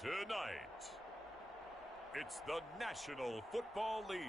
Tonight, it's the National Football League.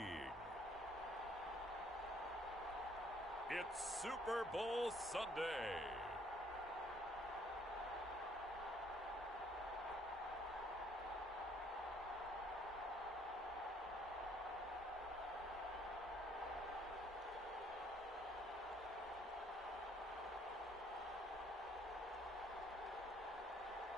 It's Super Bowl Sunday.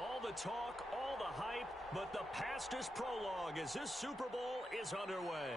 All the talk, all the hype, but the past is prologue as this Super Bowl is underway.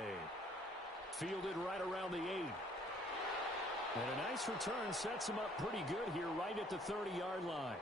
Fielded right around the 8. And a nice return sets him up pretty good here right at the 30-yard line.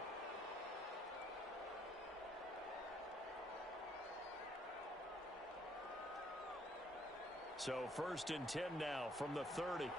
So 1st and 10 now from the 30.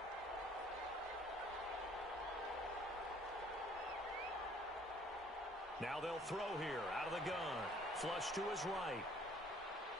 Now they'll throw here out of the gun. Flush to his right.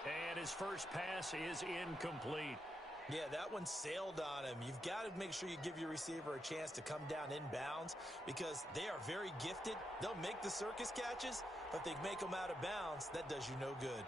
And his first pass is incomplete. Yeah, that one sailed on him. You've got to make sure you give your receiver a chance to come down inbounds because they are very gifted. They'll make the circus catches, but they make them out of bounds. That does you no good.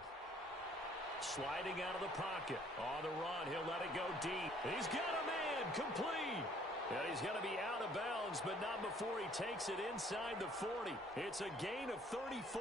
Sliding out of the pocket. On the run, he'll let it go deep. He's got a man, complete. And he's going to be out of bounds, but not before he takes it inside the 40. It's a gain of 34.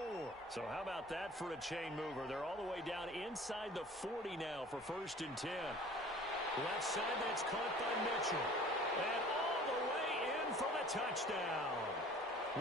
So how about that for a chain mover? They're all the way down inside the 40 now for 1st and 10. Left side, that's caught by Mitchell. And all the way in for the touchdown.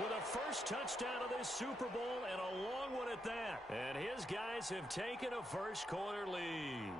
With a first touchdown of this Super Bowl and a long one at that. And his guys have taken a first-quarter lead.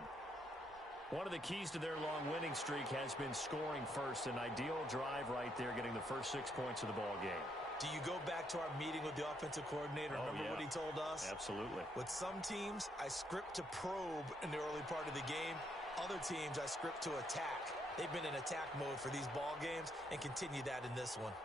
One of the keys to their long winning streak has been scoring first. An ideal drive right there, getting the first 6 points of the ball game. Do you go back to our meeting with the offensive coordinator? Remember what he told us? Absolutely. With some teams, I script to probe in the early part of the game. Other teams, I script to attack. They've been in attack mode for these ball games and continue that in this one.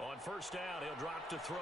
On 1st down, he'll drop to throw.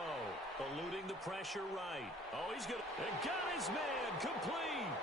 Eluding the pressure right. Oh, he's going to... And got his man complete.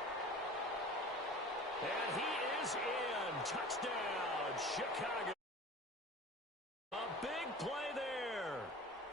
And he is in. Touchdown, Chicago. A big play there.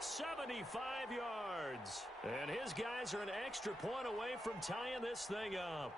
75 yards. And his guys are an extra point away from tying this thing up.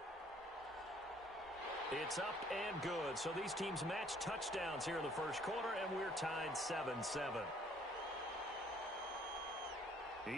It's up and good. So these teams match touchdowns here in the first quarter, and we're tied 7-7.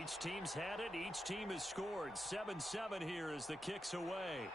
Each team's had it. Each team has scored. 7-7 here as the kick's away.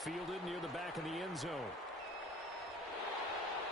Fielded near the back of the end zone.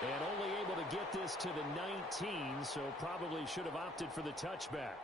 And only able to get this to the 19, so probably should have opted for the touchback.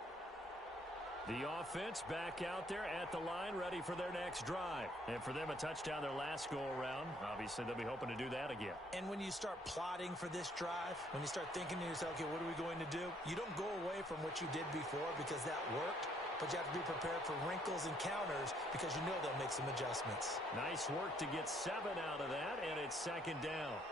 The offense back out there at the line, ready for their next drive. And for them, a touchdown their last go-around. Obviously, they'll be hoping to do that again. And when you start plotting for this drive, when you start thinking to yourself, okay, what are we going to do? You don't go away from what you did before because that worked, but you have to be prepared for wrinkles and counters because you know they'll make some adjustments. Nice work to get 7 out of that, and it's 2nd down.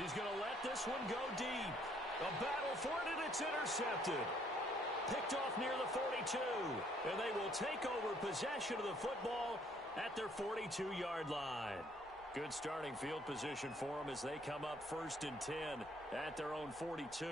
He's going to let this one go deep. A battle for it, and it's intercepted. Picked off near the 42. And they will take over possession of the football at their 42-yard line. Good starting field position for them as they come up 1st and 10 at their own 42.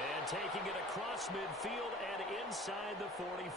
And taking it across midfield and inside the 45.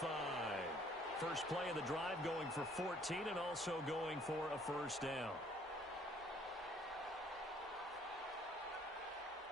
First play of the drive going for 14 and also going for a 1st down.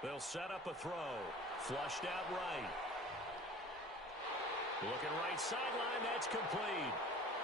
They'll set up a throw. Flushed out right. Looking right sideline. That's complete.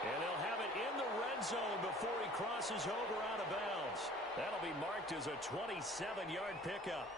And they'll have it in the red zone before he crosses over out of bounds. That'll be marked as a 27-yard pickup.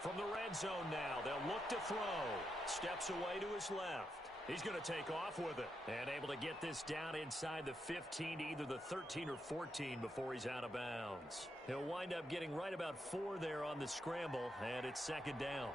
From the red zone now, they'll look to throw. Steps away to his left. He's going to take off with it. And able to get this down inside the 15, either the 13 or 14 before he's out of bounds. He'll wind up getting right about 4 there on the scramble, and it's 2nd down.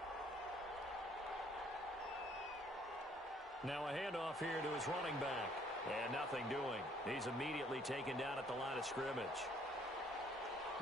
Now a handoff here to his running back. And nothing doing. He's immediately taken down at the line of scrimmage.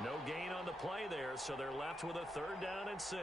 No gain on the play there, so they're left with a 3rd down and 6.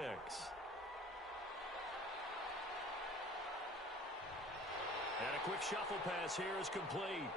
And a quick shuffle pass here is complete.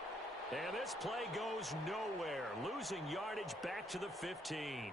And this play goes nowhere, losing yardage back to the 15.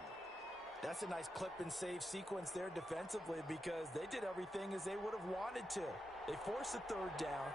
That's a nice clip and save sequence there defensively because they did everything as they would have wanted to. They forced the 3rd down,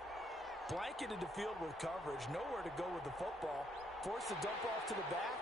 blanketed the field with coverage, nowhere to go with the football, forced the dump off to the back,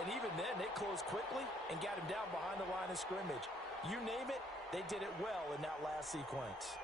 and even then they closed quickly and got him down behind the line of scrimmage. You name it, they did it well in that last sequence.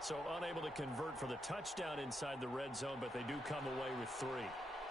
So unable to convert for the touchdown inside the red zone, but they do come away with 3.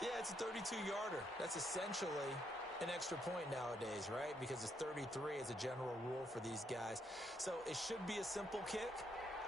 Yeah, it's a 32-yarder. That's essentially an extra point nowadays, right? Because it's 33 as a general rule for these guys. So it should be a simple kick.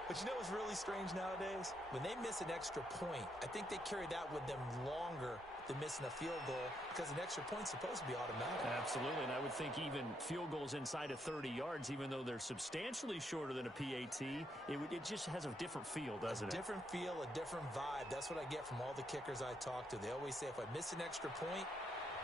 But you know what's really strange nowadays? When they miss an extra point, I think they carry that with them longer than missing a field goal because an extra point's supposed to be automatic. Absolutely, and I would think even field goals inside of 30 yards, even though they're substantially shorter than a PAT, it just has a different feel, doesn't it? A different feel, a different vibe. That's what I get from all the kickers I talk to. They always say if I miss an extra point,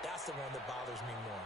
that's the one that bothers me more.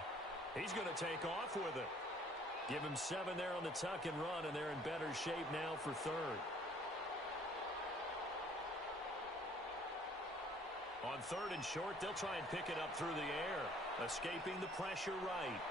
He's going to take off with it. Give him 7 there on the tuck and run, and they're in better shape now for 3rd. On 3rd and short, they'll try and pick it up through the air, escaping the pressure right.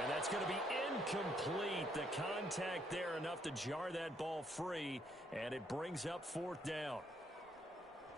And that's going to be incomplete. The contact there enough to jar that ball free, and it brings up 4th down.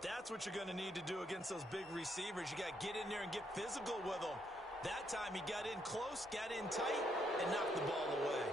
That's what you're going to need to do against those big receivers. You got to get in there and get physical with them. That time he got in close, got in tight, and knocked the ball away.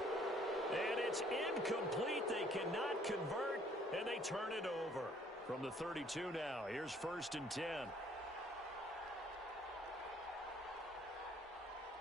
And it's incomplete. They cannot convert, and they turn it over. From the 32 now, here's 1st and 10.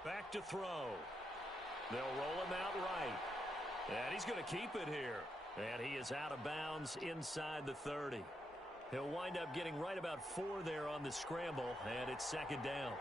Back to throw. They'll roll him out right. And he's going to keep it here. And he is out of bounds inside the 30. He'll wind up getting right about 4 there on the scramble, and it's 2nd down.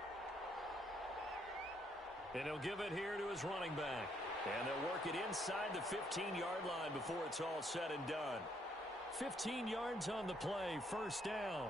And he'll give it here to his running back. And they'll work it inside the 15-yard line before it's all said and done. 15 yards on the play, 1st down.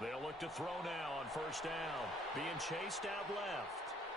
They'll look to throw now on 1st down. Being chased out left.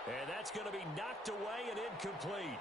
And that's going to be knocked away and incomplete.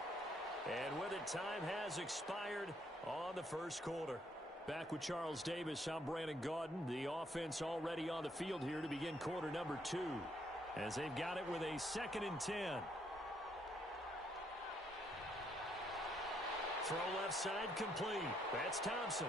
And with it, time has expired on the 1st quarter. Back with Charles Davis, I'm Brandon Gaudin. The offense already on the field here to begin quarter number 2. As they've got it with a 2nd and 10. Throw left side complete. That's Thompson.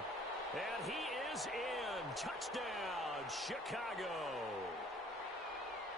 And he is in. Touchdown, Chicago.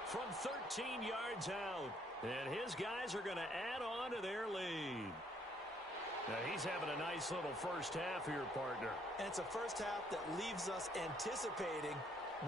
From 13 yards out. And his guys are going to add on to their lead. Now, he's having a nice little first half here, partner. And it's a first half that leaves us anticipating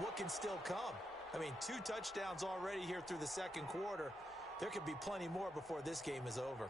what can still come. I mean, 2 touchdowns already here through the 2nd quarter. There could be plenty more before this game is over.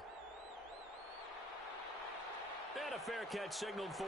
And a fair catch signaled for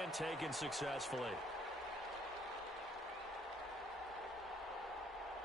and taken successfully.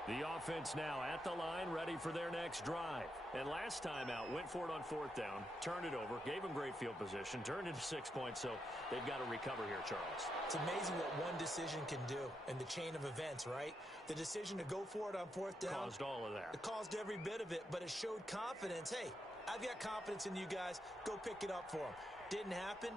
The offense now at the line, ready for their next drive. And last time out, went for it on 4th down, turned it over, gave them great field position, turned into 6 points, so they've got to recover here, Charles. It's amazing what one decision can do in the chain of events, right? The decision to go for it on 4th down. Caused all of that. It caused every bit of it, but it showed confidence. Hey, I've got confidence in you guys. Go pick it up for them. Didn't happen.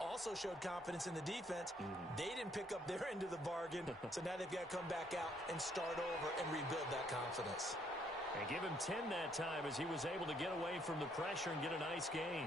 Also showed confidence in the defense. They didn't pick up their end of the bargain, so now they've got to come back out and start over and rebuild that confidence. And give him 10 that time as he was able to get away from the pressure and get a nice gain.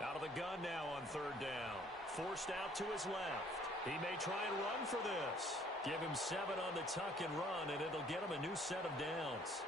Out of the gun now on 3rd down. Forced out to his left. He may try and run for this. Give him 7 on the tuck and run, and it'll get him a new set of downs.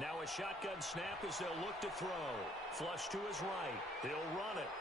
Now a shotgun snap as they'll look to throw. Flush to his right. He'll run it.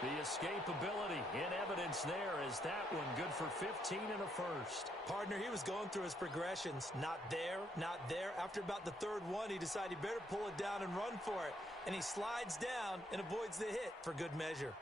The escapability in evidence there as that one good for 15 and a first. Partner, he was going through his progressions. Not there, not there. After about the 3rd one, he decided he better pull it down and run for it. And he slides down and avoids the hit for good measure.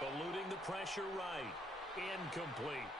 Eluding the pressure right. Incomplete.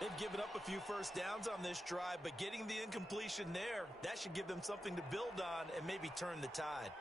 They've given up a few first downs on this drive, but getting the incompletion there, that should give them something to build on and maybe turn the tide.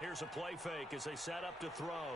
Here's a play fake as they set up to throw.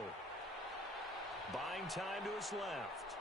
Buying time to his left.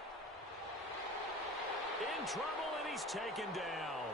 In trouble, and he's taken down.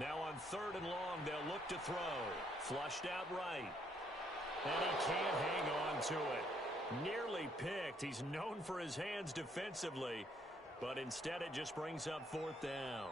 Now on 3rd and long, they'll look to throw. Flushed out right. And he can't hang on to it. Nearly picked. He's known for his hands defensively, but instead it just brings up 4th down.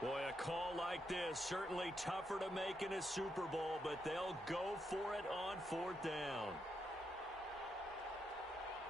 Boy, a call like this, certainly tougher to make in a Super Bowl, but they'll go for it on 4th down.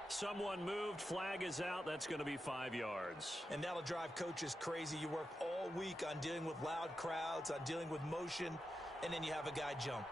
Someone moved, flag is out, that's going to be 5 yards. And that'll drive coaches crazy. You work all week on dealing with loud crowds, on dealing with motion, and then you have a guy jump.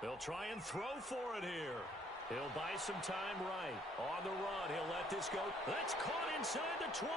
They'll try and throw for it here. He'll buy some time right. On the run, he'll let this go. That's caught inside the 20.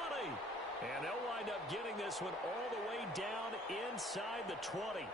And they'll wind up getting this one all the way down inside the 20.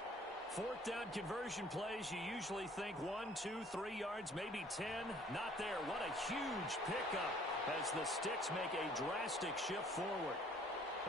4th down conversion plays, you usually think 1, 2, 3 yards, maybe 10. Not there. What a huge pickup as the Sticks make a drastic shift forward.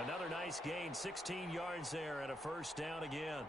Another nice gain, 16 yards there and a 1st down again.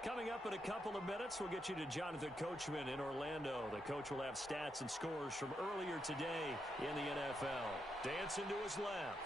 Coming up in a couple of minutes, we'll get you to Jonathan Coachman in Orlando. The coach will have stats and scores from earlier today in the NFL. Dancing to his left.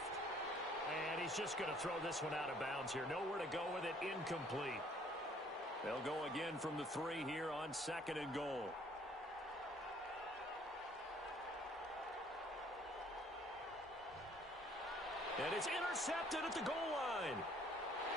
And he's just going to throw this one out of bounds here. Nowhere to go with it. Incomplete. They'll go again from the 3 here on 2nd and goal. And it's intercepted at the goal line.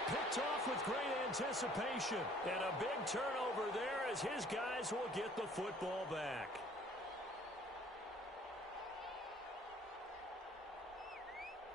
Picked off with great anticipation. And a big turnover there as his guys will get the football back.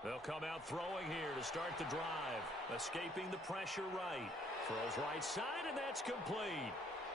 They'll come out throwing here to start the drive. Escaping the pressure right. Throws right side, and that's complete.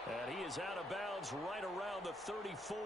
And he is out of bounds right around the 34.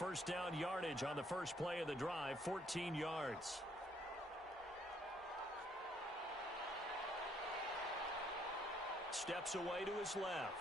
1st down yardage on the first play of the drive, 14 yards. Steps away to his left.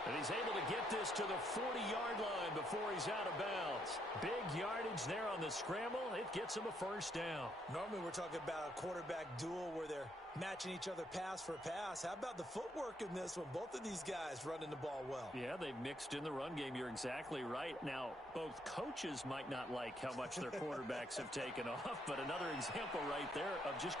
And he's able to get this to the 40-yard line before he's out of bounds. Big yardage there on the scramble. It gets him a 1st down. Normally we're talking about a quarterback duel where they're matching each other pass for pass. How about the footwork in this one? Both of these guys running the ball well. Yeah, they've mixed in the run game. You're exactly right. Now, both coaches might not like how much their quarterbacks have taken off, but another example right there of just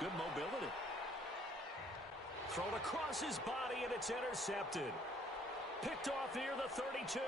good mobility. Thrown across his body, and it's intercepted. Picked off near the 32.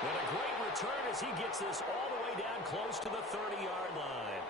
And a great return as he gets this all the way down close to the 30-yard line.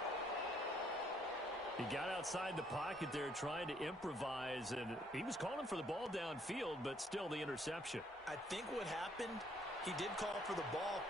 He got outside the pocket there trying to improvise, and he was calling for the ball downfield, but still the interception. I think what happened, he did call for the ball.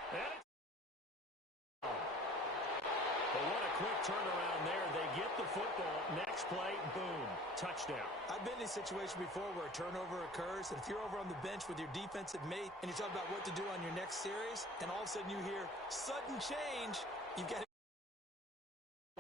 But what a quick turnaround there. They get the football. Next play, boom, touchdown. I've been in a situation before where a turnover occurs, and if you're over on the bench with your defensive mate and you're talking about what to do on your next series, and all of a sudden you hear sudden change, you've got to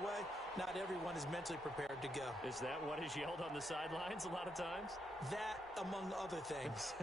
away. Not everyone is mentally prepared to go. Is that what is yelled on the sidelines a lot of times? That, among other things.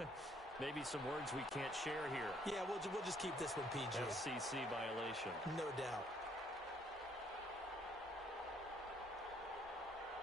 Maybe some words we can't share here. Yeah, we'll just keep this one PG. FCC violation. No doubt.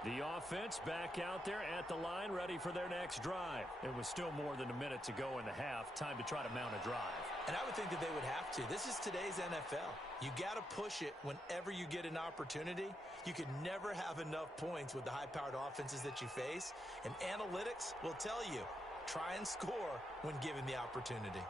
The offense back out there at the line, ready for their next drive. It was still more than a minute to go in the half. Time to try to mount a drive. And I would think that they would have to. This is today's NFL. You got to push it whenever you get an opportunity. You can never have enough points with the high-powered offenses that you face. And analytics will tell you, try and score when given the opportunity.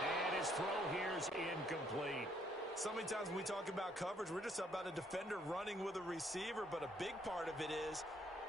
And his throw here is incomplete. So many times when we talk about coverage, we're just about a defender running with a receiver, but a big part of it is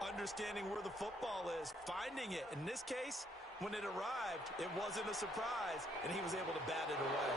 understanding where the football is, finding it. In this case, when it arrived, it wasn't a surprise, and he was able to bat it away.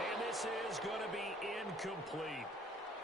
And this is going to be incomplete.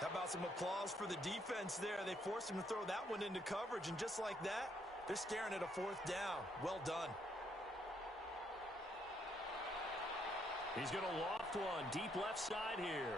How about some applause for the defense there? They forced him to throw that one into coverage, and just like that, they're staring at a 4th down. Well done. He's going to loft one deep left side here.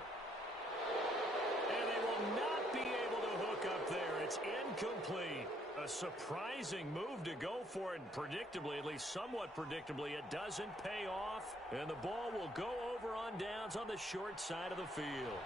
And they will not be able to hook up there. It's incomplete. A surprising move to go for it. Predictably, at least somewhat predictably, it doesn't pay off. And the ball will go over on downs on the short side of the field.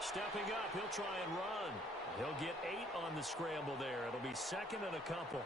Stepping up, he'll try and run. He'll get 8 on the scramble there. It'll be second and a couple.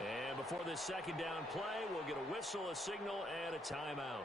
And before this second down play, we'll get a whistle, a signal, and a timeout,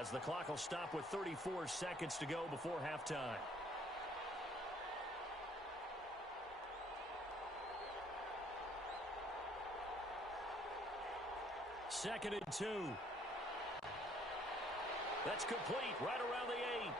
as the clock will stop with 34 seconds to go before halftime. Second and 2. That's complete right around the 8.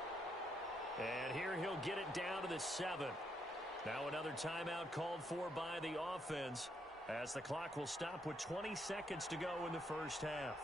And here he'll get it down to the 7. Now another timeout called for by the offense, as the clock will stop with 20 seconds to go in the first half.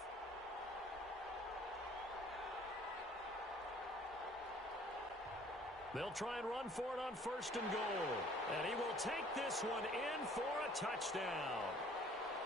They'll try and run for it on first and goal. And he will take this one in for a touchdown.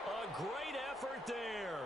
A great effort there,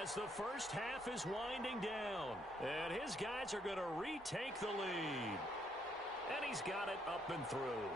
as the first half is winding down. And his guys are going to retake the lead. And he's got it up and through.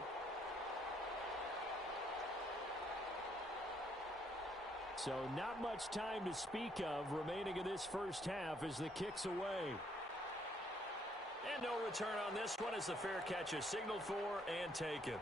So not much time to speak of remaining in this first half as the kick's away. And no return on this one as the fair catch is signaled for and taken.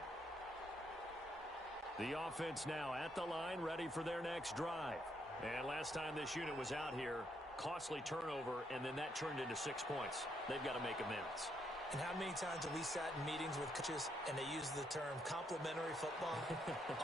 The offense now at the line, ready for their next drive. And last time this unit was out here, costly turnover, and then that turned into 6 points. They've got to make amends. And how many times have we sat in meetings with coaches and they use the term complementary football?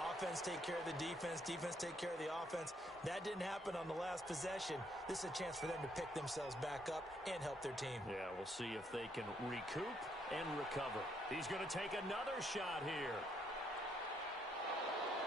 Offense take care of the defense, defense take care of the offense. That didn't happen on the last possession. This is a chance for them to pick themselves back up and help their team. Yeah, we'll see if they can recoup and recover. He's going to take another shot here.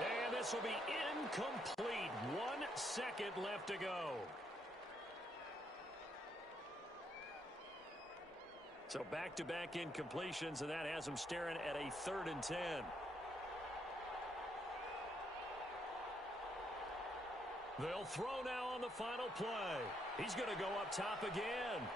And this will be incomplete. 1 second left to go. So back-to-back incompletions, and that has them staring at a 3rd and 10. They'll throw now on the final play. He's going to go up top again.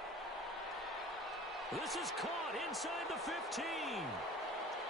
This is caught inside the 15.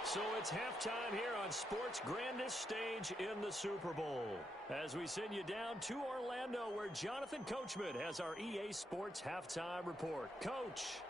So it's halftime here on sports' grandest stage in the Super Bowl, as we send you down to Orlando, where Jonathan Coachman has our EA Sports Halftime Report. Coach,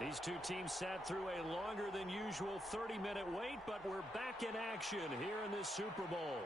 these two teams sat through a longer than usual 30-minute wait, but we're back in action here in this Super Bowl.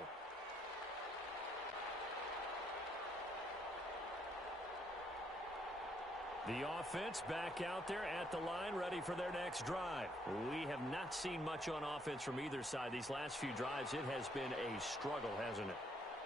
The offense back out there at the line, ready for their next drive. We have not seen much on offense from either side. These last few drives, it has been a struggle, hasn't it?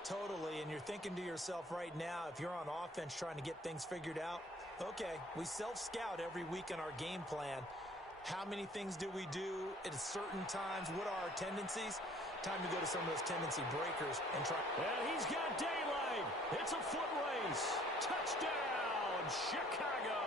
Totally, and you're thinking to yourself right now, if you're on offense trying to get things figured out, okay, we self-scout every week in our game plan. How many things do we do at certain times? What are our tendencies? Time to go to some of those tendency breakers and try. And he's got daylight. It's a foot race. Touchdown, Chicago.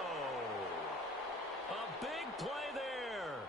A big play there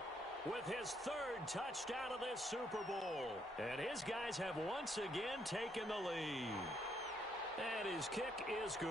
with his 3rd touchdown of this Super Bowl. And his guys have once again taken the lead. And his kick is good.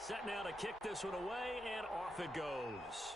Set now to kick this one away, and off it goes.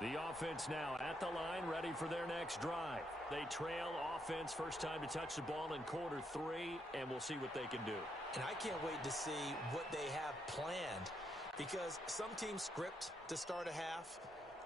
The offense now at the line, ready for their next drive. They trail offense, first time to touch the ball in quarter 3, and we'll see what they can do. And I can't wait to see what they have planned, because some teams script to start a half.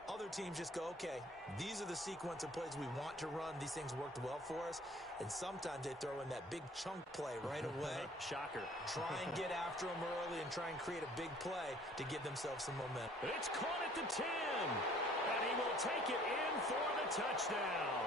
Other teams just go, okay, these are the sequence of plays we want to run. These things worked well for us. And sometimes they throw in that big chunk play right away. Shocker. Try and get after them early and try and create a big play to give themselves some momentum. It's caught at the 10. And he will take it in for the touchdown.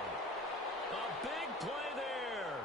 A big play there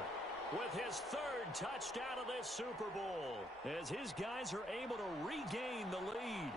with his 3rd touchdown of this Super Bowl, as his guys are able to regain the lead.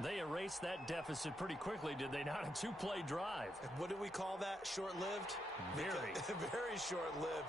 They erased that deficit pretty quickly, did they not? A 2-play drive. What do we call that? Short-lived? Very. Very short-lived.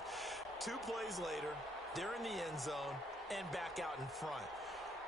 2 plays later, they're in the end zone. and back out in front.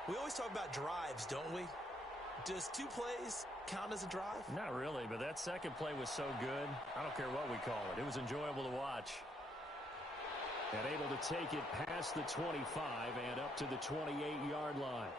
We always talk about drives, don't we? Does 2 plays count as a drive? Not really, but that second play was so good. I don't care what we call it. It was enjoyable to watch. And able to take it past the 25 and up to the 28-yard line.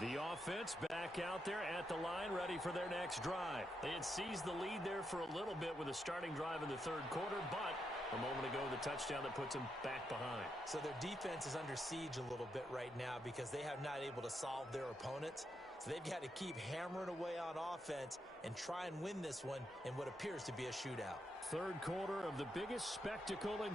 The offense back out there at the line, ready for their next drive. They had seized the lead there for a little bit with a starting drive in the third quarter, but a moment ago, the touchdown that puts them back behind. So their defense is under siege a little bit right now because they have not able to solve their opponents. So they've got to keep hammering away on offense and try and win this one in what appears to be a shootout. Third quarter of the biggest spectacle in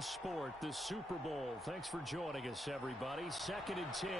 sport, the Super Bowl. Thanks for joining us, everybody. 2nd and 10.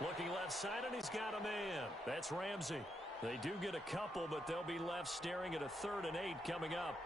Looking left side, and he's got a man. That's Ramsey. They do get a couple, but they'll be left staring at a 3rd and 8 coming up.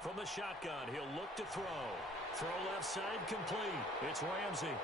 From the shotgun, he'll look to throw. Throw left side, complete. It's Ramsey.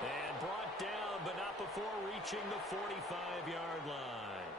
And brought down, but not before reaching the 45-yard line.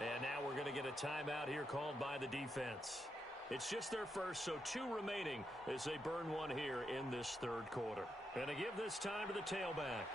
And now we're going to get a timeout here called by the defense. It's just their first, so 2 remaining as they burn one here in this third quarter. And to give this time to the tailback.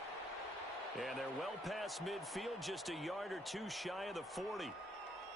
And they're well past midfield, just a yard or 2 shy of the 40.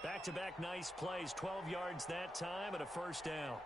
Back-to-back nice plays, 12 yards that time and a first down.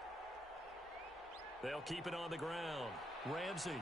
They'll keep it on the ground. Ramsey.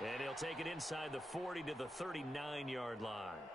And he'll take it inside the 40 to the 39-yard line.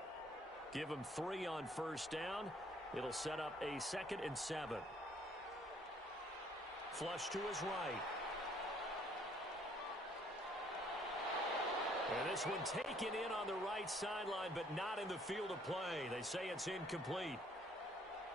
Give him 3 on first down. It'll set up a 2nd and 7. Flush to his right. And this one taken in on the right sideline, but not in the field of play. They say it's incomplete.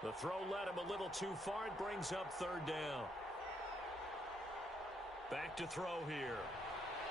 The throw led him a little too far. It brings up 3rd down. Back to throw here.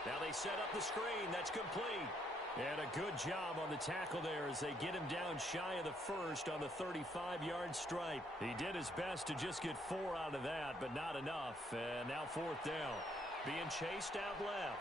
Now they set up the screen. That's complete. And a good job on the tackle there as they get him down shy of the first on the 35-yard stripe. He did his best to just get 4 out of that, but not enough. And now 4th down. Being chased out left.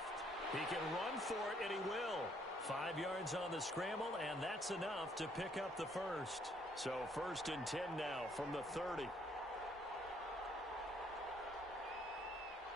He can run for it, and he will. 5 yards on the scramble, and that's enough to pick up the first. So 1st and 10 now from the 30.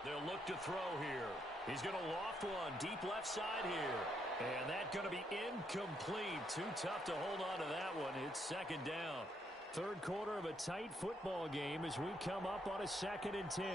They'll look to throw here. He's going to loft one deep left side here. And that's going to be incomplete. Too tough to hold on to that one. It's 2nd down. Third quarter of a tight football game as we come up on a 2nd and 10.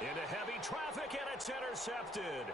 Into heavy traffic, and it's intercepted.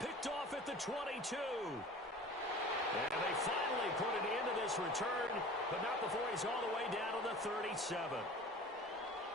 Picked off at the 22. And they finally put an end to this return, but not before he's all the way down to the 37.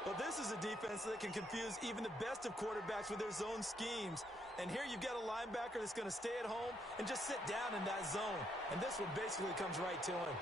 Well, this is a defense that can confuse even the best of quarterbacks with their zone schemes. And here you've got a linebacker that's going to stay at home and just sit down in that zone. And this one basically comes right to him.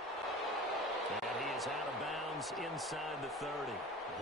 And he is out of bounds inside the 30.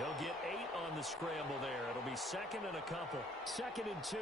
He'll get 8 on the scramble there. It'll be 2nd and a couple. 2nd and 2.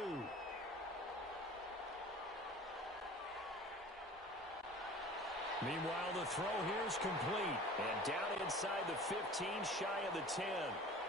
Meanwhile, the throw here is complete. And down inside the 15, shy of the 10.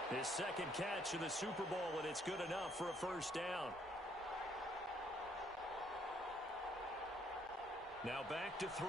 His 2nd catch of the Super Bowl, and it's good enough for a first down. Now back to throw.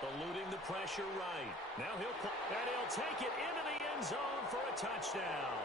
Eluding the pressure right. Now he'll take it into the end zone for a touchdown.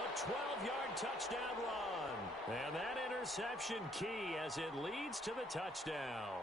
A 12-yard touchdown run. And that interception key as it leads to the touchdown.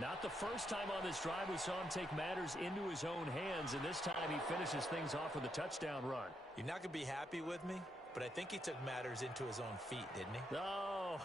Not the first time on this drive we saw him take matters into his own hands, and this time he finishes things off with a touchdown run. You're not going to be happy with me, but I think he took matters into his own feet, didn't he? Oh,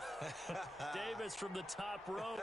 Davis from the top rope.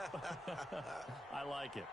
I like it.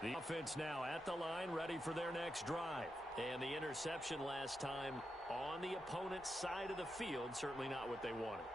The offense now at the line, ready for their next drive. And the interception last time on the opponent's side of the field, certainly not what they wanted.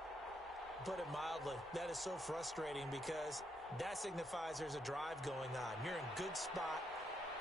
Put it mildly, that is so frustrating because that signifies there's a drive going on. You're in good spot,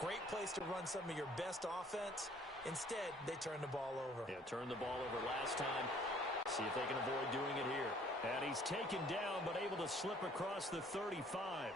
great place to run some of your best offense. Instead, they turn the ball over. Yeah, turned the ball over last time. See if they can avoid doing it here. And he's taken down but able to slip across the 35.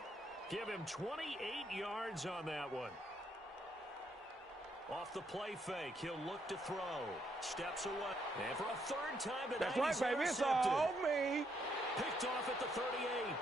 Give him 28 yards on that one. Off the play fake, he'll look to throw. Steps away. And for a 3rd time tonight, that's right, baby. It's all me. Picked off at the 38.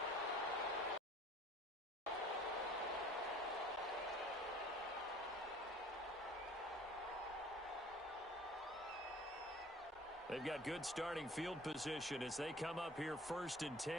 They've got good starting field position as they come up here 1st and 10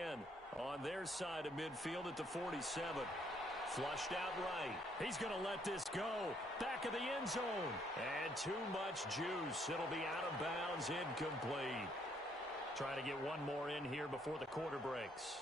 on their side of midfield at the 47. Flushed out right. He's going to let this go. Back of the end zone. And too much juice. It'll be out of bounds, incomplete. Trying to get one more in here before the quarter breaks.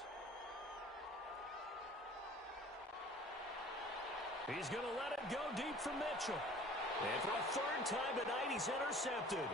He's going to let it go deep for Mitchell. And for a third time tonight, he's intercepted.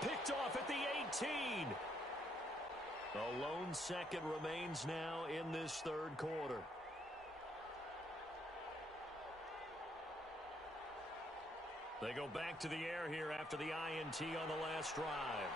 Picked off at the 18. A lone second remains now in this third quarter. They go back to the air here after the INT on the last drive.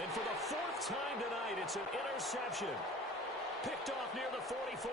And for the fourth time tonight, it's an interception. Picked off near the 44.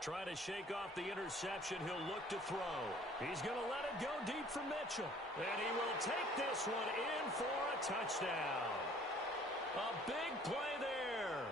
Trying to shake off the interception. He'll look to throw. He's going to let it go deep for Mitchell. And he will take this one in for a touchdown. A big play there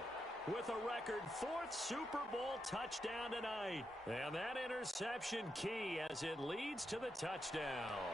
with a record 4th Super Bowl touchdown tonight. And that interception key as it leads to the touchdown.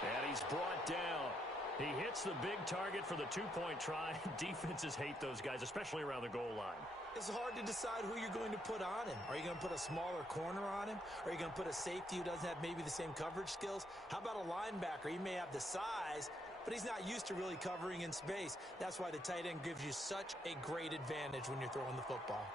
And he's brought down. He hits the big target for the 2-point try. Defenses hate those guys, especially around the goal line. It's hard to decide who you're going to put on him. Are you going to put a smaller corner on him? Are you going to put a safety who doesn't have maybe the same coverage skills? How about a linebacker? He may have the size, but he's not used to really covering in space. That's why the tight end gives you such a great advantage when you're throwing the football.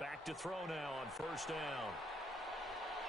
Back to throw now on 1st down.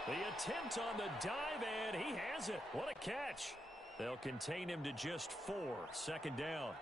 The attempt on the dive, and he has it. What a catch. They'll contain him to just 4. 2nd down.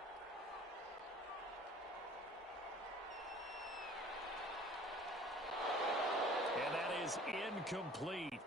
And that is incomplete.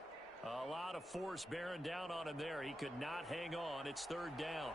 A lot of force bearing down on him there. He could not hang on. It's 3rd down.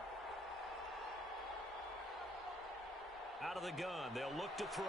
Out of the gun. They'll look to throw.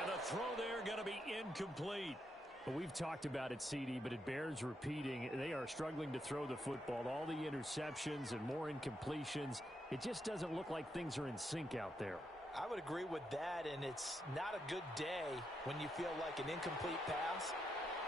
And the throw there going to be incomplete. Well, we've talked about it, CD, but it bears repeating. They are struggling to throw the football. All the interceptions and more incompletions. It just doesn't look like things are in sync out there. I would agree with that, and it's not a good day when you feel like an incomplete pass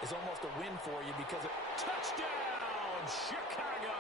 is almost a win for you because of touchdown, Chicago!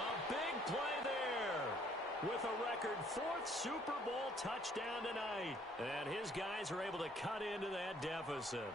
A big play there with a record 4th Super Bowl touchdown tonight. And his guys are able to cut into that deficit.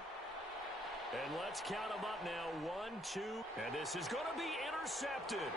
And let's count them up now. 1, 2, and this is going to be intercepted.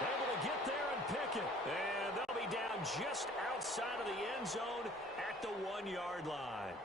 Able to get there and pick it. And they'll be down just outside of the end zone at the 1-yard line.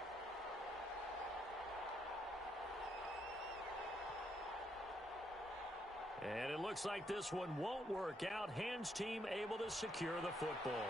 And it looks like this one won't work out. Hands team able to secure the football.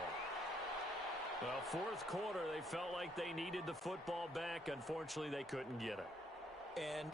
Well, 4th quarter, they felt like they needed the football back. Unfortunately, they couldn't get it. And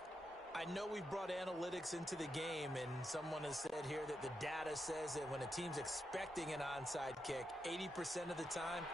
I know we've brought analytics into the game, and someone has said here that the data says that when a team's expecting an onside kick, 80% of the time,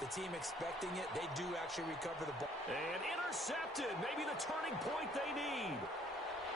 the team expecting it, they do actually recover the ball. And intercepted. Maybe the turning point they need.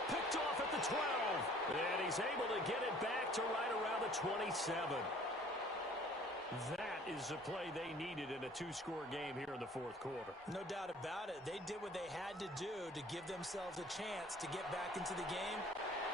Picked off at the 12. And he's able to get it back to right around the 27. That is the play they needed in a 2-score game here in the 4th quarter. No doubt about it. They did what they had to do to give themselves a chance to get back into the game.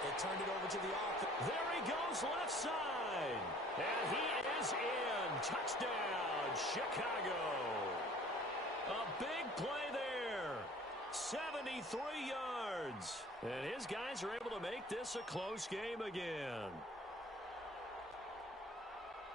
They turned it over to the offense. There he goes left side. And he is in. Touchdown, Chicago. A big play there. 73 yards. And his guys are able to make this a close game again.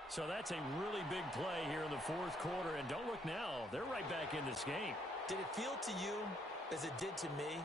So that's a really big play here in the 4th quarter. And don't look now, they're right back in this game. Did it feel to you, as it did to me,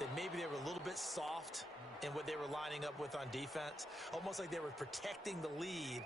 that maybe they were a little bit soft in what they were lining up with on defense? Almost like they were protecting the lead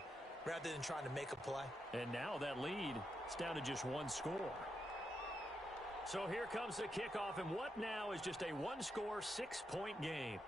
rather than trying to make a play. And now that lead is down to just 1 score. So here comes the kickoff, and what now is just a 1-score, 6-point game.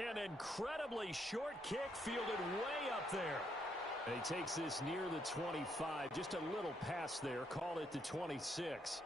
An incredibly short kick fielded way up there. And he takes this near the 25, just a little pass there, call it the 26.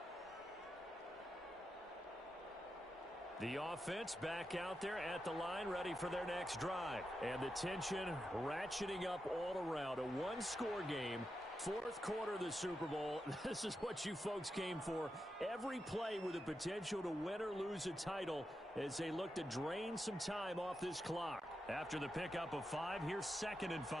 The offense back out there at the line, ready for their next drive. And the tension ratcheting up all around. A one-score game, fourth quarter of the Super Bowl. This is what you folks came for. Every play with the potential to win or lose a title as they look to drain some time off this clock. After the pickup of 5, here's 2nd and 5.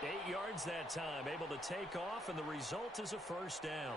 8 yards that time, able to take off, and the result is a first down.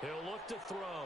He'll look to throw.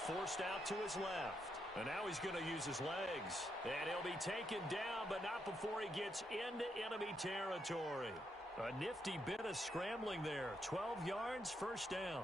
Forced out to his left. And now he's going to use his legs. And he'll be taken down, but not before he gets into enemy territory. A nifty bit of scrambling there. 12 yards, first down.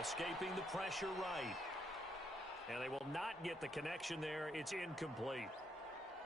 Escaping the pressure right. And they will not get the connection there. It's incomplete.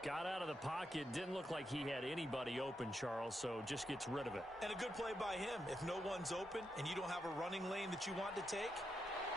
Got out of the pocket. Didn't look like he had anybody open, Charles, so just gets rid of it. And a good play by him. If no one's open and you don't have a running lane that you want to take,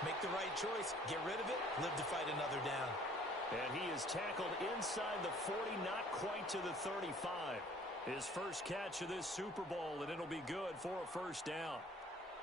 make the right choice. Get rid of it. Live to fight another down. And he is tackled inside the 40, not quite to the 35. His first catch of this Super Bowl, and it'll be good for a first down.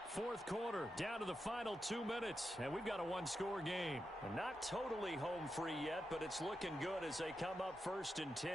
Fourth quarter, down to the final 2 minutes, and we've got a one-score game. And not totally home free yet, but it's looking good as they come up 1st and 10.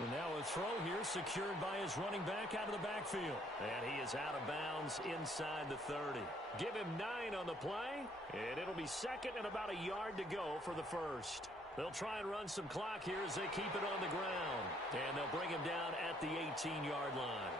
And now a throw here secured by his running back out of the backfield. And he is out of bounds inside the 30. Give him 9 on the play, and it'll be 2nd and about a yard to go for the first. They'll try and run some clock here as they keep it on the ground. And they'll bring him down at the 18-yard line.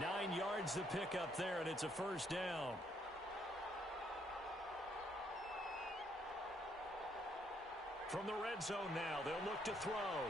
9 yards to pick up there, and it's a first down. From the red zone now, they'll look to throw.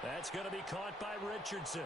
That's going to be caught by Richardson.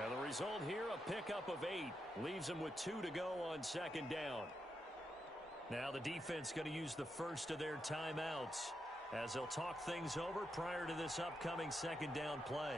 And the result here, a pickup of 8. Leaves them with 2 to go on 2nd down. Now the defense going to use the first of their timeouts as they'll talk things over prior to this upcoming 2nd down play.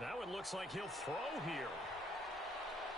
Now it looks like he'll throw here.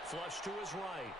Flush to his right.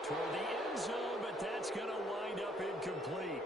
Toward the end zone, but that's going to wind up incomplete.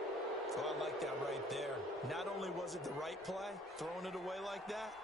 Oh, I like that right there. Not only was it the right play, throwing it away like that,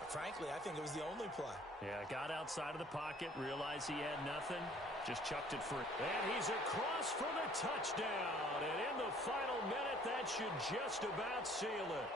but frankly, I think it was the only play. Yeah, got outside of the pocket, realized he had nothing, just chucked it free. And he's across for the touchdown. And in the final minute, that should just about seal it.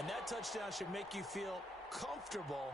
And that touchdown should make you feel comfortable.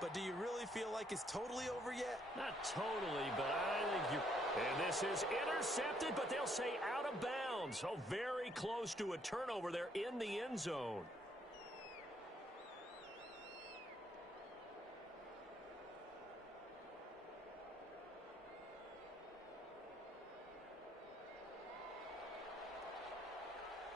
But do you really feel like it's totally over yet? Not totally, but I think you're... And this is intercepted, but they'll say out of bounds. So very close to a turnover there in the end zone.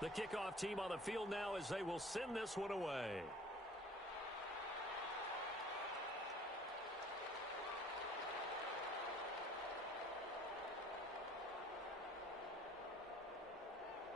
The kickoff team on the field now as they will send this one away.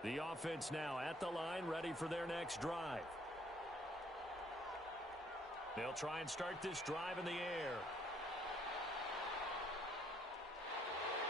The offense now at the line, ready for their next drive. They'll try and start this drive in the air.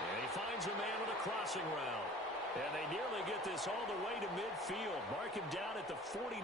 And he finds a man with a crossing route. And they nearly get this all the way to midfield. Mark him down at the 49.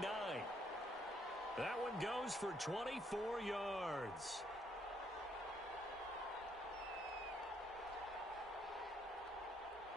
That one goes for 24 yards.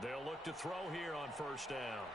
They'll look to throw here on 1st down.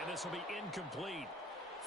And this will be incomplete.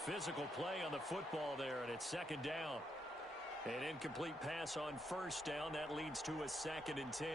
Physical play on the football there, and it's 2nd down. An incomplete pass on 1st down. That leads to a 2nd and 10.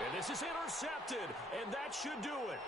And this is intercepted, and that should do it.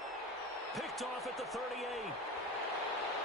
Picked off at the 38.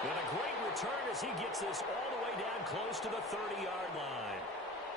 And a great return as he gets this all the way down close to the 30-yard line.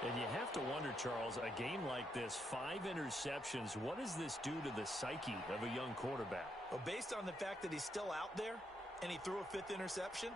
And you have to wonder, Charles, a game like this, 5 interceptions, what does this do to the psyche of a young quarterback? Well, based on the fact that he's still out there and he threw a 5th interception,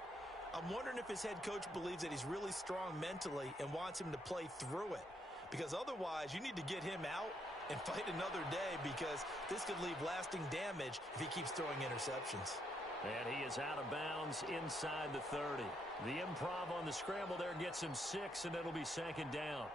I'm wondering if his head coach believes that he's really strong mentally and wants him to play through it. because otherwise you need to get him out and fight another day, because this could leave lasting damage if he keeps throwing interceptions. And he is out of bounds inside the 30. The improv on the scramble there gets him 6, and it'll be second down.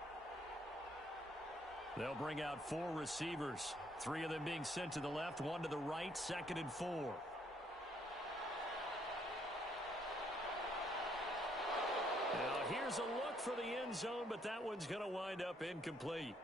They'll bring out 4 receivers, 3 of them being sent to the left, 1 to the right, 2nd and 4. Now here's a look for the end zone, but that one's going to wind up incomplete.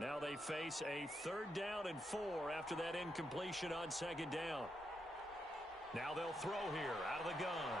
Now they face a 3rd down and 4 after that incompletion on 2nd down. Now they'll throw here out of the gun.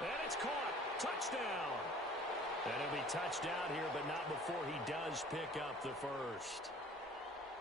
And it's caught. Touchdown. And he'll be touched out here, but not before he does pick up the first.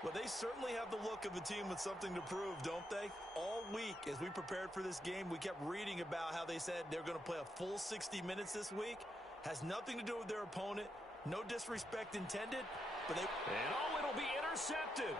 Well, they certainly have the look of a team with something to prove, don't they? All week, as we prepared for this game, we kept reading about how they said they're going to play a full 60 minutes this week. Has nothing to do with their opponent. No disrespect intended, but they... And it'll be intercepted.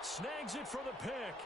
Snags it for the pick.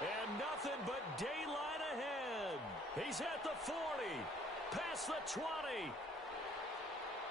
And nothing but daylight ahead. He's at the 40, past the 20.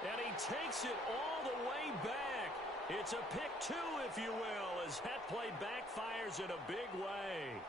And he takes it all the way back. It's a pick 2, if you will, as that play backfires in a big way.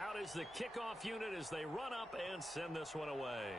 Out is the kickoff unit as they run up and send this one away.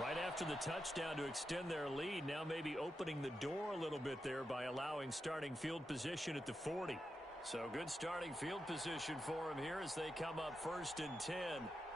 Right after the touchdown to extend their lead, now maybe opening the door a little bit there by allowing starting field position at the 40. So good starting field position for him here as they come up 1st and 10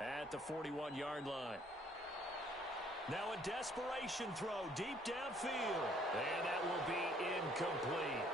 at the 41-yard line. Now a desperation throw deep downfield. And that will be incomplete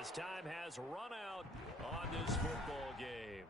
as time has run out on this football game.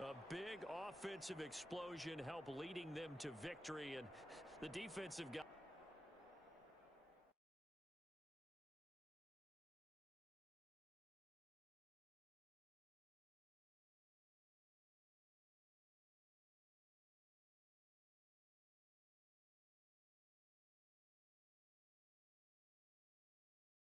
A big offensive explosion helped leading them to victory, and the defensive guy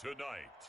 Tonight,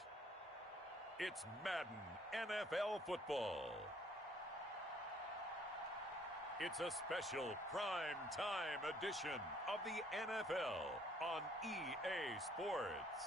it's Madden NFL football. It's a special prime time edition of the NFL on EA Sports.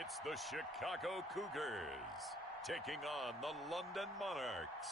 It's the Chicago Cougars taking on the London Monarchs.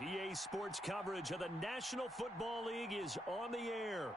EA Sports coverage of the National Football League is on the air.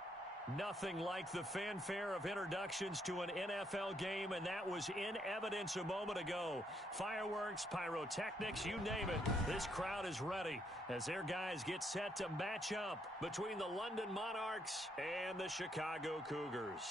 Nothing like the fanfare of introductions to an NFL game, and that was in evidence a moment ago. Fireworks, pyrotechnics, you name it. This crowd is ready as their guys get set to match up between the London Monarchs and the Chicago Cougars.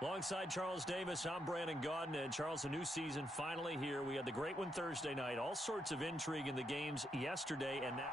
Alongside Charles Davis, I'm Brandon Gaudin. And Charles, a new season finally here. We had the great one Thursday night. All sorts of intrigue in the games yesterday and now.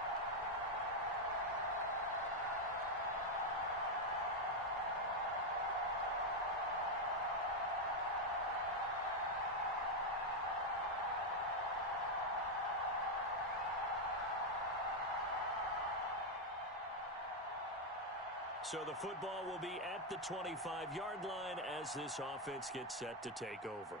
So the football will be at the 25-yard line as this offense gets set to take over.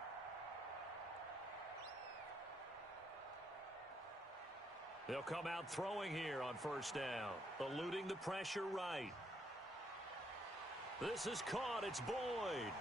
They'll come out throwing here on first down, eluding the pressure right. This is caught. It's Boyd.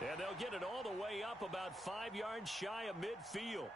And they'll get it all the way up about 5 yards shy of midfield.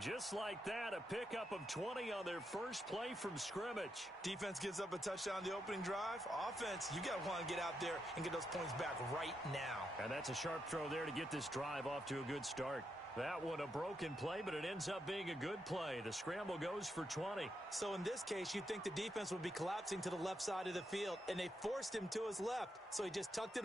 Just like that, a pickup of 20 on their first play from scrimmage. Defense gives up a touchdown the opening drive. Offense, you got to want to get out there and get those points back right now. And that's a sharp throw there to get this drive off to a good start. That one a broken play, but it ends up being a good play. The scramble goes for 20. So in this case, you'd think the defense would be collapsing to the left side of the field, and they forced him to his left. So he just tucked it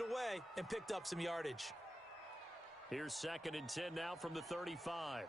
away and picked up some yardage. Here's 2nd and 10 now from the 35.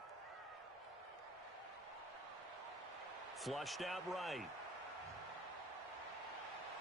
Flushed out right.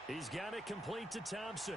He's got it complete to Thompson.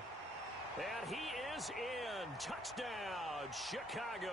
And he is in. Touchdown, Chicago.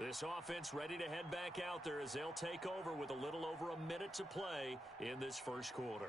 This offense ready to head back out there as they'll take over with a little over a minute to play in this first quarter.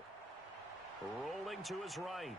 Rolling to his right.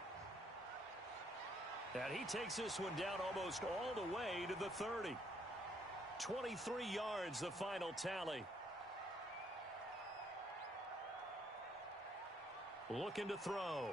And he takes this one down almost all the way to the 30. 23 yards, the final tally. Looking to throw.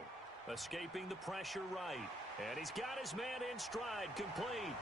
Escaping the pressure right. And he's got his man in stride, complete.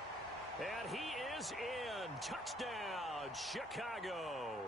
And he is in. Touchdown, Chicago.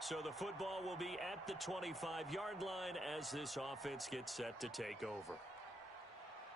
So the football will be at the 25-yard line as this offense gets set to take over.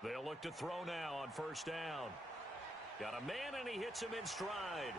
They'll look to throw now on first down. Got a man, and he hits him in stride.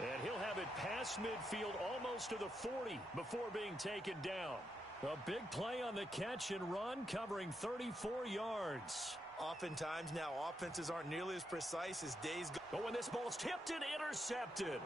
And he'll have it past midfield almost to the 40 before being taken down. A big play on the catch and run, covering 34 yards. Oftentimes now, offenses aren't nearly as precise as days go. But when this ball's tipped and intercepted.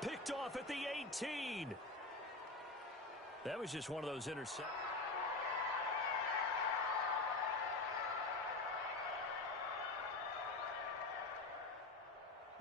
Picked off at the 18. That was just one of those interceptions.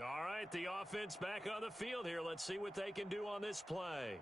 All right, the offense back on the field here. Let's see what they can do on this play.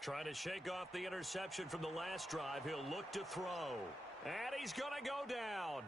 Trying to shake off the interception from the last drive. He'll look to throw. And he's going to go down.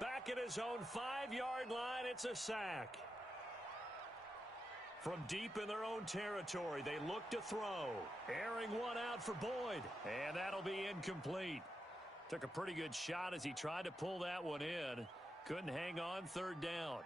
Back at his own 5-yard line, it's a sack. From deep in their own territory, they look to throw. Airing one out for Boyd. And that'll be incomplete. Took a pretty good shot as he tried to pull that one in. Couldn't hang on third down.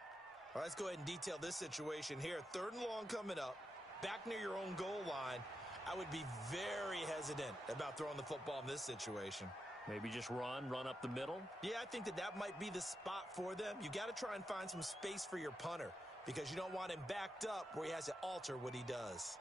All right, let's go ahead and detail this situation here. 3rd and long coming up, back near your own goal line. I would be very hesitant about throwing the football in this situation. Maybe just run up the middle? Yeah, I think that might be the spot for them. You got to try and find some space for your punter because you don't want him backed up where he has to alter what he does.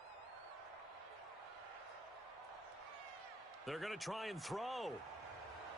They're going to try and throw.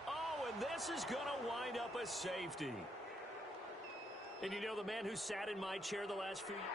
Oh, and this is going to wind up a safety. And you know the man who sat in my chair the last few years?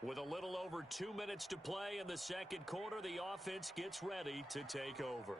With a little over 2 minutes to play in the second quarter, the offense gets ready to take over.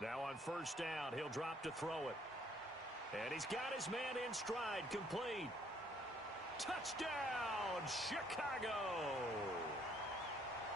Now on 1st down, he'll drop to throw it. And he's got his man in stride, complete. Touchdown, Chicago!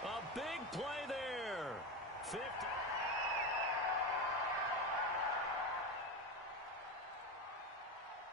A big play there. 50.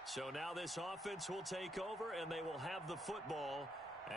So now this offense will take over, and they will have the football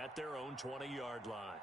at their own 20-yard line.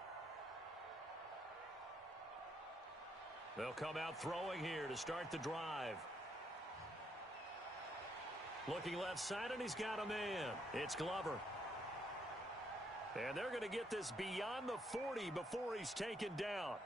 They'll come out throwing here to start the drive. Looking left side, and he's got a man. It's Glover. And they're going to get this beyond the 40 before he's taken down.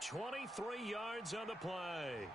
23 yards on the play.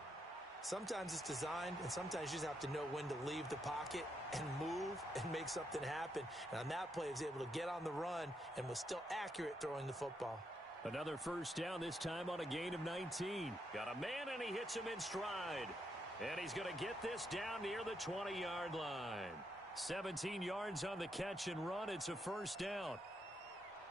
Sometimes it's designed, and sometimes you just have to know when to leave the pocket and move and make something happen. And on that play, he was able to get on the run and was still accurate throwing the football. Another 1st down, this time on a gain of 19. Got a man, and he hits him in stride. And he's going to get this down near the 20-yard line. 17 yards on the catch and run. It's a 1st down.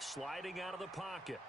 Sliding out of the pocket.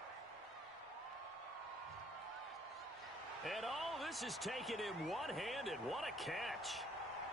And this is taken him one-handed. What a catch.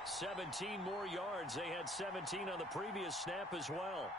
17 more yards. They had 17 on the previous snap as well.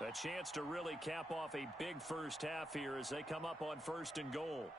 A chance to really cap off a big first half here as they come up on 1st and goal.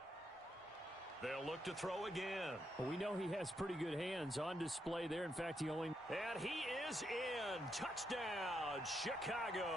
They'll look to throw again. Well, we know he has pretty good hands on display there. In fact, he only... And he is in. Touchdown, Chicago.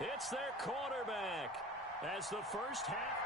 It's their quarterback as the first half...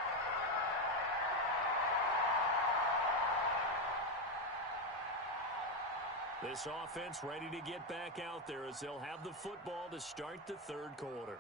This offense ready to get back out there as they'll have the football to start the 3rd quarter.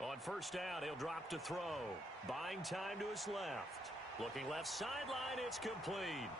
On 1st down, he'll drop to throw. Buying time to his left. Looking left sideline, it's complete.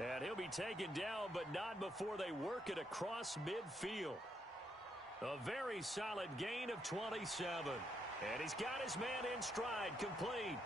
And he'll be taken down, but not before they work it across midfield. A very solid gain of 27. And he's got his man in stride, complete.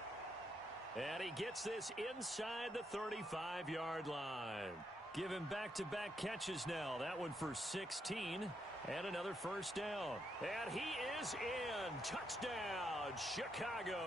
And he gets this inside the 35-yard line. Give him back-to-back catches now. That one for 16 and another 1st down. And he is in. Touchdown, Chicago.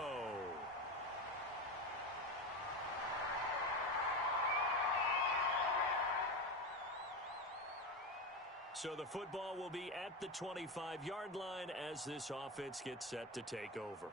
So the football will be at the 25-yard line as this offense gets set to take over.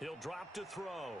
He'll drop to throw.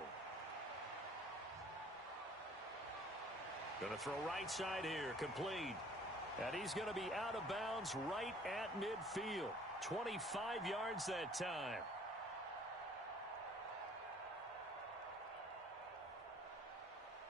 Going to throw right side here, complete. And he's going to be out of bounds right at midfield. 25 yards that time.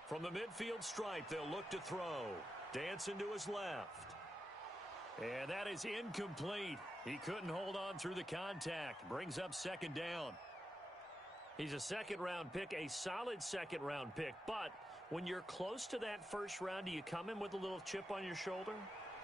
From the midfield stripe, they'll look to throw. Dancing to his left. And that is incomplete. He couldn't hold on through the contact. Brings up 2nd down. He's a 2nd-round pick, a solid 2nd-round pick, but when you're close to that 1st round, do you come in with a little chip on your shoulder?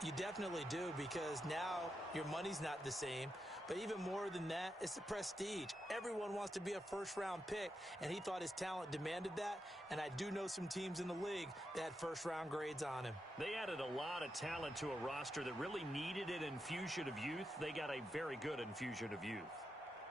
You definitely do, because now your money's not the same. But even more than that, it's the prestige. Everyone wants to be a 1st-round pick, and he thought his talent demanded that. And I do know some teams in the league that had 1st-round grades on him. They added a lot of talent to a roster that really needed an infusion of youth. They got a very good infusion of youth.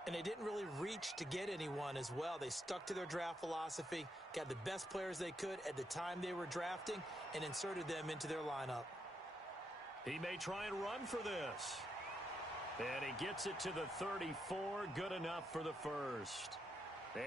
And they didn't really reach to get anyone as well. They stuck to their draft philosophy, got the best players they could at the time they were drafting, and inserted them into their lineup. He may try and run for this. And he gets it to the 34, good enough for the 1st.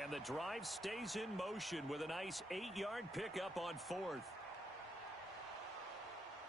And the drive stays in motion with a nice 8-yard pickup on 4th.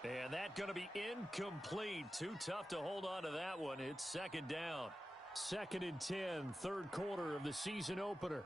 And that's going to be incomplete. Too tough to hold on to that one. It's 2nd down. 2nd and 10, 3rd quarter of the season opener.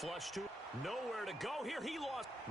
Flush to nowhere to go here.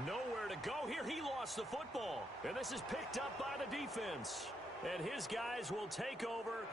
Nowhere to go here. He lost the football. And this is picked up by the defense. And his guys will take over.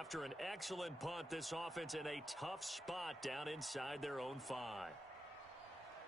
After an excellent punt, this offense in a tough spot down inside their own 5.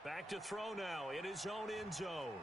Back to throw now in his own end zone.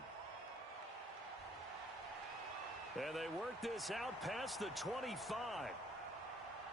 And they work this out past the 25.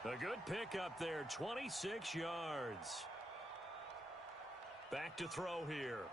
A good pickup there, 26 yards. Back to throw here.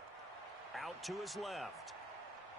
Out to his left.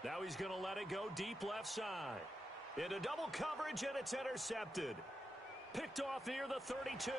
Now he's going to let it go deep left side. Into double coverage, and it's intercepted. Picked off near the 32.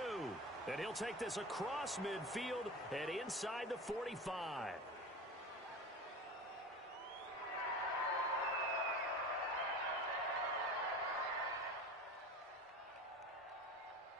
And he'll take this across midfield and inside the 45.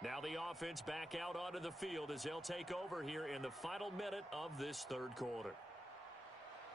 Now the offense back out onto the field as they'll take over here in the final minute of this third quarter.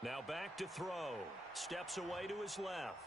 Now back to throw. Steps away to his left.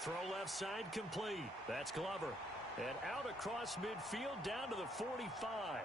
Throw left side complete. That's Glover. And out across midfield down to the 45.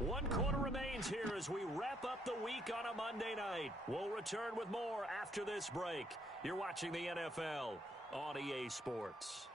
1 quarter remains here as we wrap up the week on a Monday night. We'll return with more after this break. You're watching the NFL on EA Sports.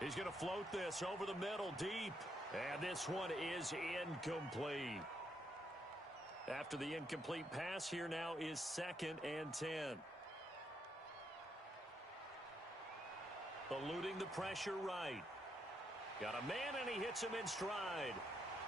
He's going to float this over the middle deep. And this one is incomplete. After the incomplete pass, here now is 2nd and 10. Eluding the pressure right. Got a man and he hits him in stride.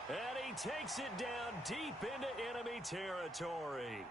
And he takes it down deep into enemy territory.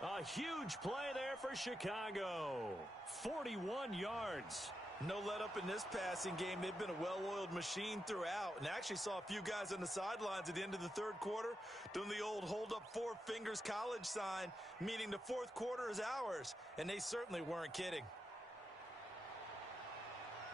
A huge play there for Chicago. 41 yards. No let up in this passing game. They've been a well-oiled machine throughout. And actually saw a few guys on the sidelines at the end of the third quarter doing the old hold up 4 fingers college sign, meaning the fourth quarter is ours. And they certainly weren't kidding.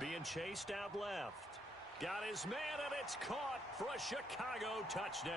Being chased out left. Got his man, and it's caught for a Chicago touchdown.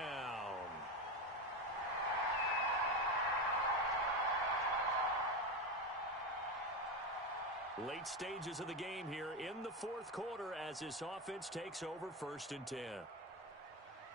Late stages of the game here in the fourth quarter as this offense takes over 1st and 10.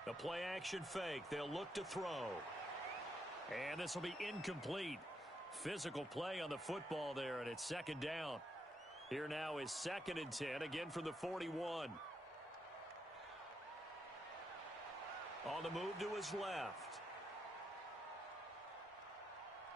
The play action fake. They'll look to throw. And this will be incomplete. Physical play on the football there, and it's 2nd down. Here now is 2nd and 10, again from the 41. On the move to his left.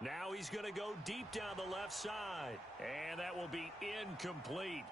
Now he's going to go deep down the left side. And that will be incomplete.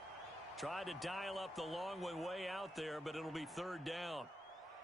Tried to dial up the long one way out there, but it'll be 3rd down.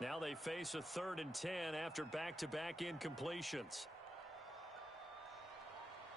Now they face a 3rd and 10 after back-to-back incompletions.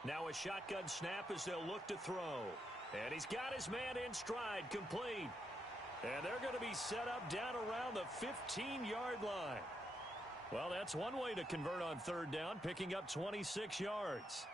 Now a shotgun snap as they'll look to throw. And he's got his man in stride, complete. And they're going to be set up down around the 15-yard line. Well, that's one way to convert on 3rd down, picking up 26 yards.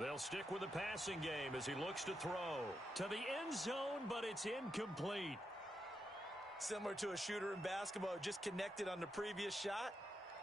They'll stick with the passing game as he looks to throw. To the end zone, but it's incomplete. Similar to a shooter in basketball who just connected on the previous shot.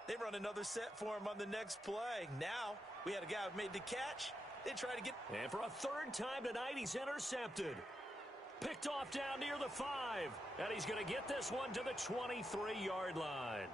They run another set for him on the next play. Now, we had a guy who made the catch. They try to get... And for a 3rd time tonight, he's intercepted. Picked off down near the 5. And he's going to get this one to the 23-yard line.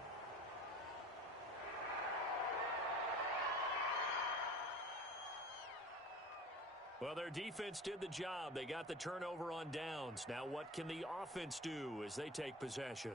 Well, their defense did the job. They got the turnover on downs. Now what can the offense do as they take possession?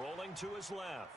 Rolling to his left.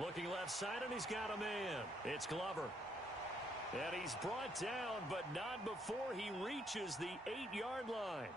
Looking left side, and he's got a man. It's Glover. And he's brought down, but not before he reaches the 8-yard line.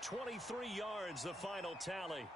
23 yards, the final tally.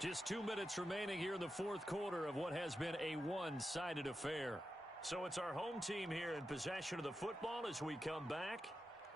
Just 2 minutes remaining here in the fourth quarter of what has been a one-sided affair. So it's our home team here in possession of the football as we come back.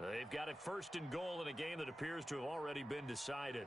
They've got it 1st and goal in a game that appears to have already been decided.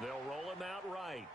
They'll roll him out right.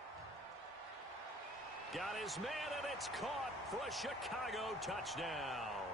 Got his man, and it's caught for a Chicago touchdown.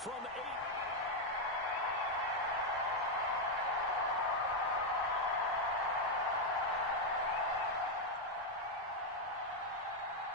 From 8.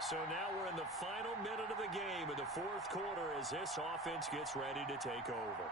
So now we're in the final minute of the game in the fourth quarter as this offense gets ready to take over.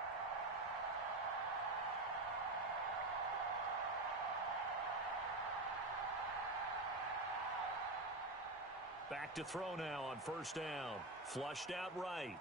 Back to throw now on first down. Flushed out right.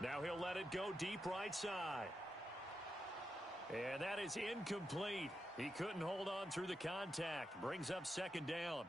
Now he'll let it go deep right side. And that is incomplete. He couldn't hold on through the contact. Brings up second down.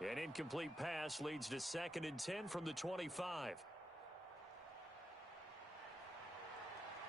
An incomplete pass leads to 2nd and 10 from the 25.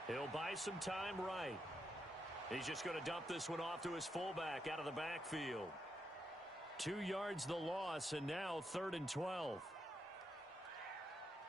He'll buy some time right. He's just going to dump this one off to his fullback out of the backfield. 2 yards the loss, and now 3rd and 12.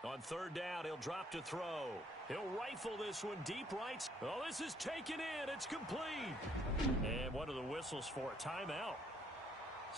On third down, he'll drop to throw. He'll rifle this one deep right. Oh, this is taken in. It's complete. And what are the whistles for? Timeout.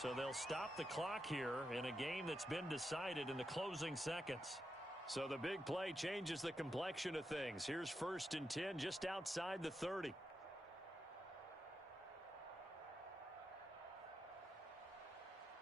So they'll stop the clock here in a game that's been decided in the closing seconds. So the big play changes the complexion of things. Here's 1st and 10 just outside the 30.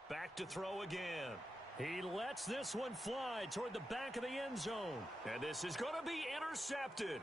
Back to throw again. He lets this one fly toward the back of the end zone. And this is going to be intercepted.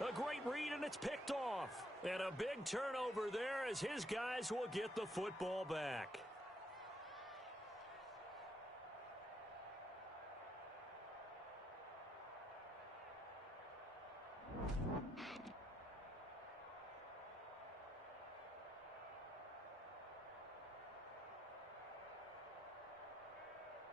A great read, and it's picked off. And a big turnover there as his guys will get the football back.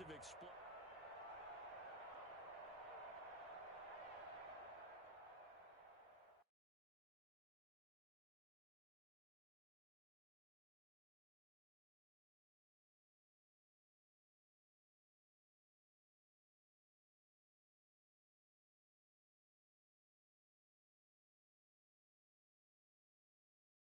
offensive explosion.